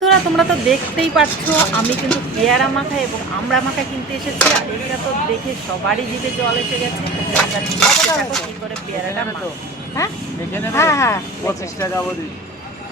তোমরা তো দেখতেই পাচ্ছ আমি কিন্তু পেয়ারা মাখা এবং আমড়া মাখা কিনতে এসেছি। আর এটা তো দেখে সবারই জিভে জল এসে গেছে। তোমরা দেখতে থাকো কি করে পেয়ারাটা মাখো। হ্যাঁ হ্যাঁ হ্যাঁ 25 টাকা বলি।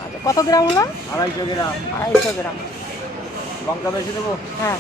আচ্ছা, কত গ্রাম হলো? 250 গ্রাম। 250 গ্রাম। লঙ্কা বেশি দেবো? হ্যাঁ,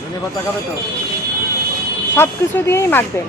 ধনে পাতা খাবে তো? সব কিছু দিয়েই মাখবেন।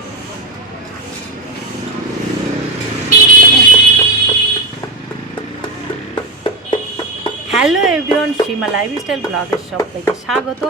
হ্যালো এভরিওয়ান, সীমা লাইফস্টাইল ব্লগের সবাইকে স্বাগত।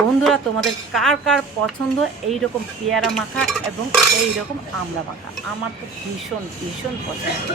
বন্ধুরা, তোমাদের কার কার পছন্দ এই রকম পেয়ারা মাখা এবং এই রকম আমড়া মাখা? আমার তো ভীষণ ভীষণ পছন্দ।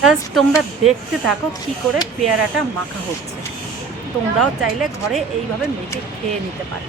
জাস্ট তোমরা দেখতে থাকো কি করে পেয়ারাটা মাখা হচ্ছে। তোমরাও চাইলে ঘরে এইভাবে মেখে খেয়ে নিতে পারো।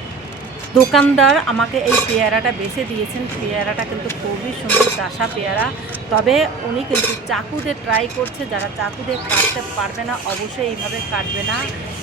দোকানদার আমাকে এই পেয়ারাটা বেছে দিয়েছেন। পেয়ারাটা কিন্তু খুবই সুন্দর চাষা পেয়ারা। তবে উনি কিন্তু চাকু দিয়ে ট্রাই করছে। যারা চাকু দিয়ে কাটতে পারবে না অবশ্যই এইভাবে কাটবে না,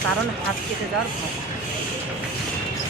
কারণ হাত কেটে যাওয়ার ভয়।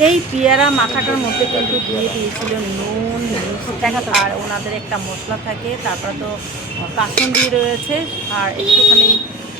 এই পেয়ারা মাখাটার মধ্যে কিন্তু দিয়ে দিয়েছিল নুন, মিষ্টি আর ওনাদের একটা মশলা থাকে। তারপরে তো কাসুন্দি রয়েছে আর একটুখানি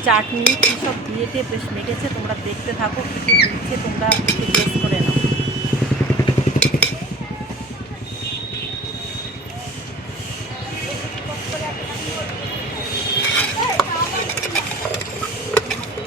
চাটনি, কী সব দিয়েতে বেশ মেখেছে। তোমরা দেখতে থাকো কী কী দিচ্ছে, তোমরা একটু গেস করে নাও।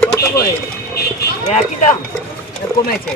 কত করে? একই দাম কমেছে?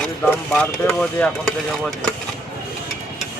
ওই দাম বাড়বে বোঝে, এখন থেকে বোঝে।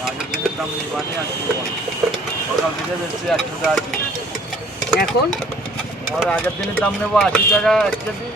আগের দিনের দাম নিবানি আর কি বল। সকাল থেকে বেশি 100 টাকা আছে। এখন আমার আগের দিনের দাম নেবো 80 টাকা 1 কেজি।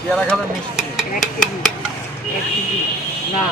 পেয়ারা খাবে মিষ্টি। 1 কেজি 1 কেজি না,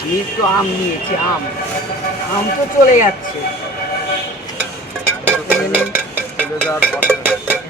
আমি একটু আম নিয়েছি। আম তো চলে যাচ্ছে। চলে যাওয়ার পরে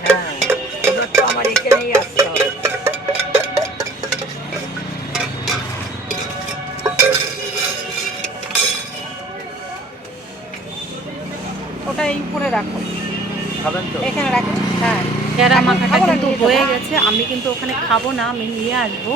হ্যাঁ, এবার তো আমার এখানেই আসতে হবে। ওটা এই উপরে রাখো, খাবেন তো? এখানে রাখো। হ্যাঁ, পেয়ারা মাখাটা কিন্তু হয়ে গেছে। আমি কিন্তু ওখানে খাবো না, আমি নিয়ে আসবো।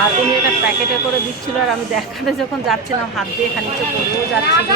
আর উনি এটা প্যাকেটে করে দিচ্ছিলো আর আমি দেখাতে যখন যাচ্ছিলাম হাত দিয়ে খানিকটা পরেও যাচ্ছিল।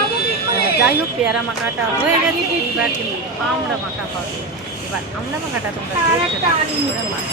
যাই হোক, পেয়ারা মাখাটা হয়ে গেছে। এইবার কিন্তু আমড়া মাখা হবে। এবার আমড়া মাখাটা তোমরা দেখতে থাকো কি করে মাখা।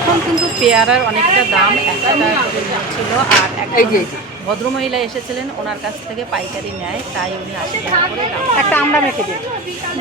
এখন কিন্তু পেয়ারার অনেকটা দাম, 1 টাকা করে ছিল। আর এই যে ভদ্রমহিলা এসেছিলেন, ওনার কাছ থেকে পাইকারি নেয়, তাই উনি 80 টাকা করে দাম। একটা আমরা মেখে দিই।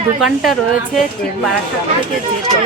দোকানটা রয়েছে ঠিক বারাসাত থেকে যেতে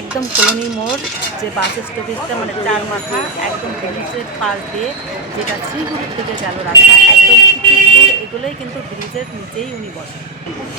একদম কলোনি মোড়, যে বাস স্টপেজটা মানে 4 মাথা, একদম ব্রিজের পাশ দিয়ে, যেটা শ্রীগুড়ির থেকে গেল রাস্তা, একদম কিছু দূর এগুলোই কিন্তু ব্রিজের নিচেই উনি বসেন।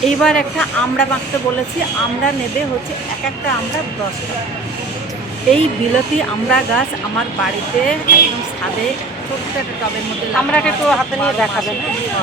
এইবার একটা আমড়া মাখতে বলেছি। আমড়া নেবে হচ্ছে এক একটা আমড়া 10 টাকা। এই বিলাতি আমড়া গাছ আমার বাড়িতে একদম ছাদে ছোট্ট একটা টবের মধ্যে আমড়াটা একটু হাতে নিয়ে দেখাবেন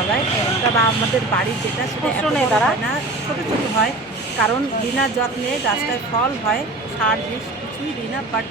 হয়। তবে আমাদের বাড়ির যেটা সেটা এত বড় হয় না, ছোট ছোট হয়। কারণ বিনা যত্নে গাছটায় ফল হয়, সার বিষ কিছুই দিই না, বাট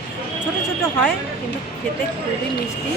ছোট ছোট হয় কিন্তু খেতে খুবই মিষ্টি।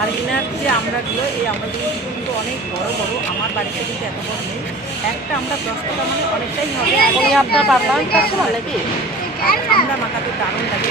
আর এনার যে আমড়াগুলো, এই আমড়াগুলো কিন্তু অনেক বড় বড়। আমার বাড়িতে কিন্তু এত বড় নেই। একটা আমরা 10 টাকা মানে অনেকটাই হবে। আপনার পাবলাম নাকি আমড়া মাখা তো দারুণ লাগে।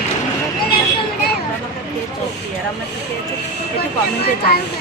আমড়া মাখা খেয়েছো, পেয়ারা মাখা খেয়েছো, একটু কমেন্টে জানাবে।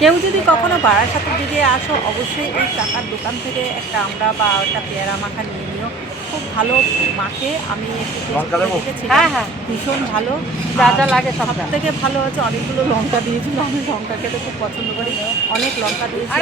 কেউ যদি কখনো বারাসাতের দিকে আসো, অবশ্যই এই কাকার দোকান থেকে একটা আমড়া বা একটা পেয়ারা মাখা নিয়ে নিও। খুব ভালো মাখে। আমি একটু টেস্ট করে দেখেছি। হ্যাঁ হ্যাঁ, ভীষণ ভালো। যা যা লাগে সব থেকে ভালো হচ্ছে অনেকগুলো লঙ্কা দিয়েছিল। আমি লঙ্কা খেতে খুব পছন্দ করি। অনেক লঙ্কা দিয়েছি।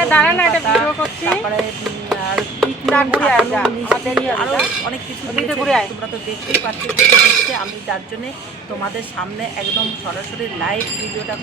তারপরে আর মিষ্টি আরও অনেক কিছু দিয়েছে। তোমরা তো দেখতেই পাচ্ছ, দেখতে আমি যার জন্যে তোমাদের সামনে একদম সরাসরি লাইভ ভিডিওটা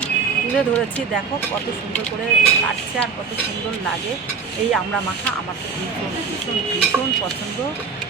তুলে ধরেছি। দেখো কত সুন্দর করে কাটছে আর কত সুন্দর লাগে। এই আমড়া মাখা আমার তো ভীষণ ভীষণ ভীষণ পছন্দ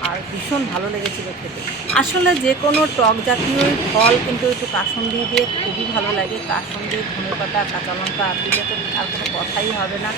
আর ভীষণ ভালো লেগেছিল খেতে। আসলে যে কোনো টক জাতীয় ফল কিন্তু একটু কাসুন্দি দিয়ে খুবই ভালো লাগে। কাসুন্দি, ধনেপাতা, কাঁচা লঙ্কা দিলে তো আর কোনো কথাই হবে না,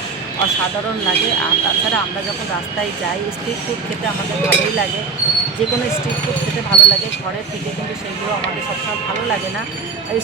অসাধারণ লাগে। আর তাছাড়া আমরা যখন রাস্তায় যাই, স্ট্রিট ফুড খেতে আমাদের ভালোই লাগে। যে কোনো স্ট্রিট ফুড খেতে ভালো লাগে। ঘরের থেকে কিন্তু সেগুলো আমাদের সবসময় ভালো লাগে না।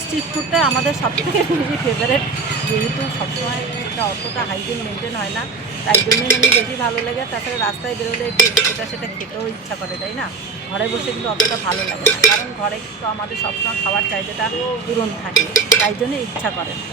স্ট্রিট ফুডটা আমাদের সবথেকে বেশি ফেভারেট, যেহেতু সবসময় সেটা অতটা হাইজিন মেনটেন হয় না, তাই জন্যই মানে বেশি ভালো লাগে। তাছাড়া রাস্তায় বেরোলে একটু সেটা খেতেও ইচ্ছা করে, তাই না? ঘরে বসে কিন্তু অতটা ভালো লাগে না, কারণ ঘরে তো আমাদের সবসময় খাবার চাহিদাটা পূরণ থাকে, তাই জন্য ইচ্ছা করে না।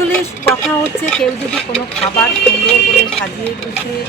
অ্যাকচুয়ালি কথা হচ্ছে কেউ যদি কোনো খাবার সুন্দর করে সাজিয়ে গুছিয়ে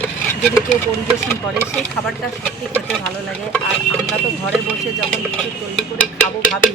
যদি কেউ পরিবেশন করে সেই খাবারটা সত্যি খেতে ভালো লাগে। আর আমরা তো ঘরে বসে যখন কিছু তৈরি করে খাবো ভাবি,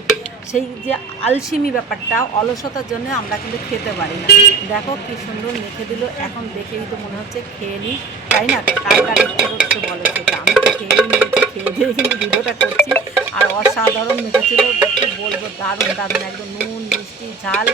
সেই যে আলসেমি ব্যাপারটা, অলসতার জন্য আমরা কিন্তু খেতে পারি না। দেখো কি সুন্দর মেখে দিল, এখন দেখেই তো মনে হচ্ছে খেয়ে নিই, তাই না? কার কার ইচ্ছে করছে বলো সেটা। আমি তো খেয়েই নিয়েছি, খেয়ে দিয়ে কিন্তু ভিডিওটা করছি। আর অসাধারণ মেখেছিল, কি বলবো, দারুণ দারুণ, একদম নুন মিষ্টি ঝাল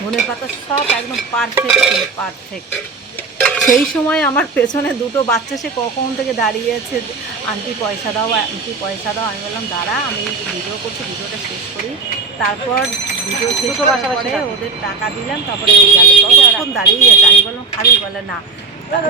ধনেপাতা সব একদম পারফেক্ট ছিল, পারফেক্ট। সেই সময় আমার পেছনে দুটো বাচ্চা সে কখন থেকে দাঁড়িয়েছে, আন্টি পয়সা দাও, আন্টি পয়সা দাও। আমি বললাম দাঁড়া, আমি ভিডিও করছি, ভিডিওটা শেষ করি। তারপর ভিডিও শেষ করার পরে ওদের টাকা দিলাম, তারপরে ও গেল। ততক্ষণ দাঁড়িয়েই আছে। আমি বললাম খাবি, বলে না।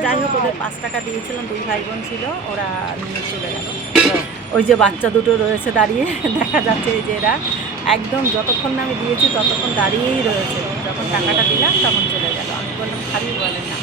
যাই হোক, ওদের 5 টাকা দিয়েছিলাম, 2 ভাই বোন ছিল, ওরা নিয়ে চলে গেল। ওই যে বাচ্চা দুটো রয়েছে দাঁড়িয়ে, দেখা যাচ্ছে এই যে এরা একদম যতক্ষণ না আমি দিয়েছি ততক্ষণ দাঁড়িয়েই রয়েছে। যখন টাকাটা দিলাম তখন চলে গেল। আমি বললাম খাবি, বলে না।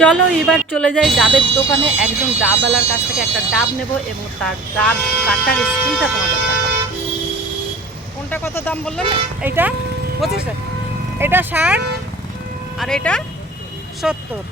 চলো এবার চলে যাই ডাবের দোকানে। একদম ডাবওয়ালার কাছ থেকে একটা ডাব নেব এবং তার ডাব কাটার স্কিলটা তোমাদের দেখাবো। কোনটা কত দাম বললেন? এইটা 25 টাকা, এটা 60, আর এটা 70।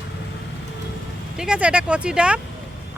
ঠিক আছে, এটা কচি ডাব,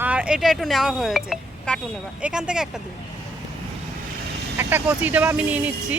আর এটা একটু নেওয়া হয়েছে কার্টুন। এবার এখান থেকে একটা দিন, একটা কচি ডাব আমি নিয়ে নিচ্ছি।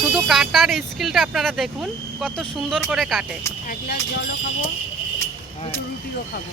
শুধু কাটার স্কিলটা আপনারা দেখুন, কত সুন্দর করে কাটে। এক গ্লাস জলও খাবো, একটু রুটিও খাবো,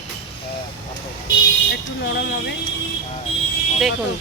একটু নরম হবে। দেখুন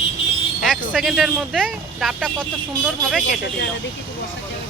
1 সেকেন্ডের মধ্যে ডাবটা কত সুন্দরভাবে কেটে দিল। দেখি একটু বসার জায়গা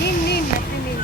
নিন, নিন আপনি নিন,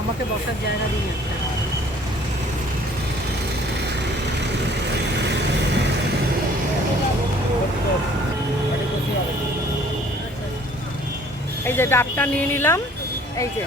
আমাকে বসার জায়গা দিন একটা। এই যে ডাবটা নিয়ে নিলাম, এই যে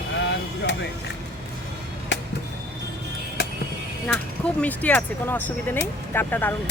না, খুব মিষ্টি আছে, কোনো অসুবিধা নেই, ডাবটা দারুণ।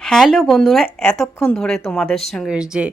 হ্যালো বন্ধুরা, এতক্ষণ ধরে তোমাদের সঙ্গে যে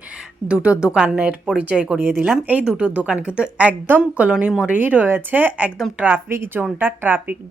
দুটো দোকানের পরিচয় করিয়ে দিলাম, এই দুটো দোকান কিন্তু একদম কলোনি মোড়েই রয়েছে, একদম ট্রাফিক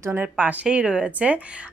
জোনের পাশেই রয়েছে।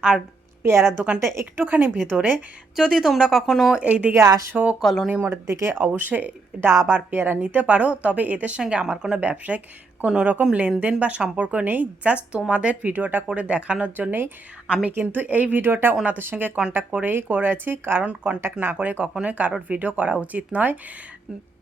আর পেয়ারার দোকানটা একটুখানি ভেতরে। যদি তোমরা কখনো এই দিকে আসো কলোনি মোড়ের দিকে, অবশ্যই ডাব আর পেয়ারা নিতে পারো। তবে এদের সঙ্গে আমার কোনো ব্যবসায়িক কোনো রকম লেনদেন বা সম্পর্ক নেই, জাস্ট তোমাদের ভিডিওটা করে দেখানোর জন্যেই আমি কিন্তু এই ভিডিওটা ওনাদের সঙ্গে কন্ট্যাক্ট করেই করেছি, কারণ কন্ট্যাক্ট না করে কখনোই কারোর ভিডিও করা উচিত নয়।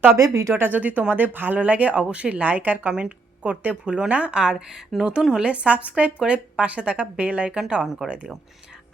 তবে ভিডিওটা যদি তোমাদের ভালো লাগে অবশ্যই লাইক আর কমেন্ট করতে ভুলো না, আর নতুন হলে সাবস্ক্রাইব করে পাশে থাকা বেল আইকনটা অন করে দিও।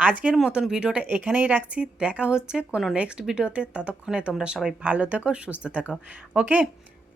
আজকের মতন ভিডিওটা এখানেই রাখছি, দেখা হচ্ছে কোনো নেক্সট ভিডিওতে। ততক্ষণে তোমরা সবাই ভালো থেকো, সুস্থ থেকো। ওকে,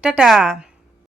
টাটা।